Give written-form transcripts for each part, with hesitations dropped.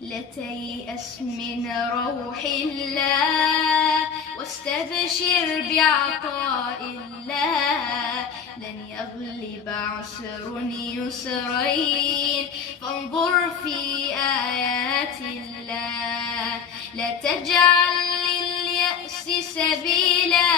لا تيأس من روح الله واستبشر بعطاء الله. لن يغلب عسر يسرين فانظر في آيات الله. لا تجعل لليأس سبيلا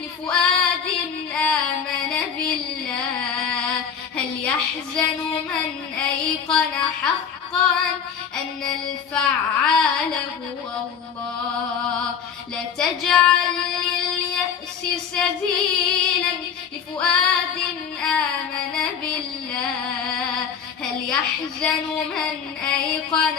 لفؤاد آمن بالله. هل يحزن من أيقن حقا أن الفعال هو الله. لا تجعل لليأس سبيلا لفؤاد آمن بالله. هل يحزن من أيقن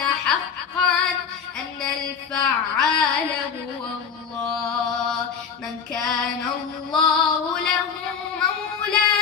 حقا أن الفعال هو الله. من كان الله له مولى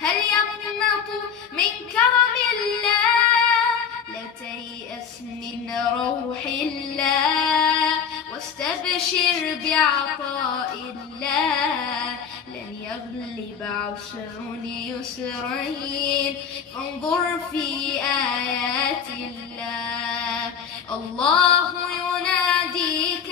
هل يقنط من كرم الله. لا تيأس من روح الله واستبشر بعطاء الله. لن يغلب عسر يسرين فانظر في آيات الله. الله يناديك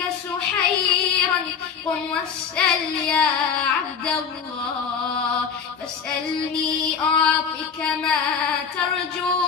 سحيرا قم واسأل يا عبد الله. فاسألني أعطك ما ترجو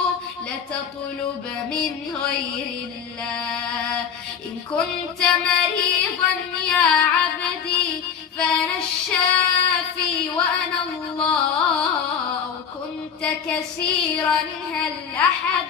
لا تطلب من غير الله. إن كنت مريضا يا عبدي فأنا الشافي وأنا الله. أو كنت كسيرا هل أحد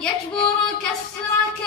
يجبر كسرك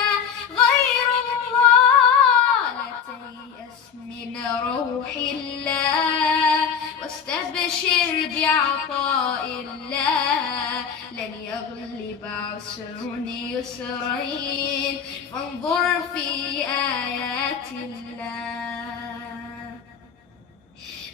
غير الله. لا تيأس من روح الله واستبشر بعطاء الله. لن يغلب عسر يسرين فانظر في آيات الله.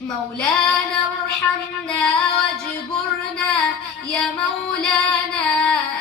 مولانا ارحمنا واجبرنا يا مولانا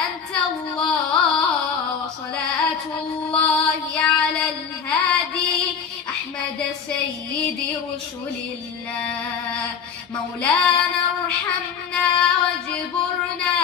أنت الله. وصلاة الله على الهادي أحمد سيد رسل الله. مولانا ارحمنا واجبرنا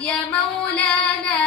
يا مولانا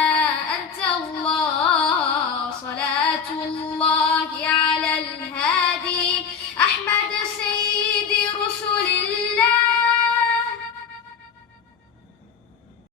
أنت الله.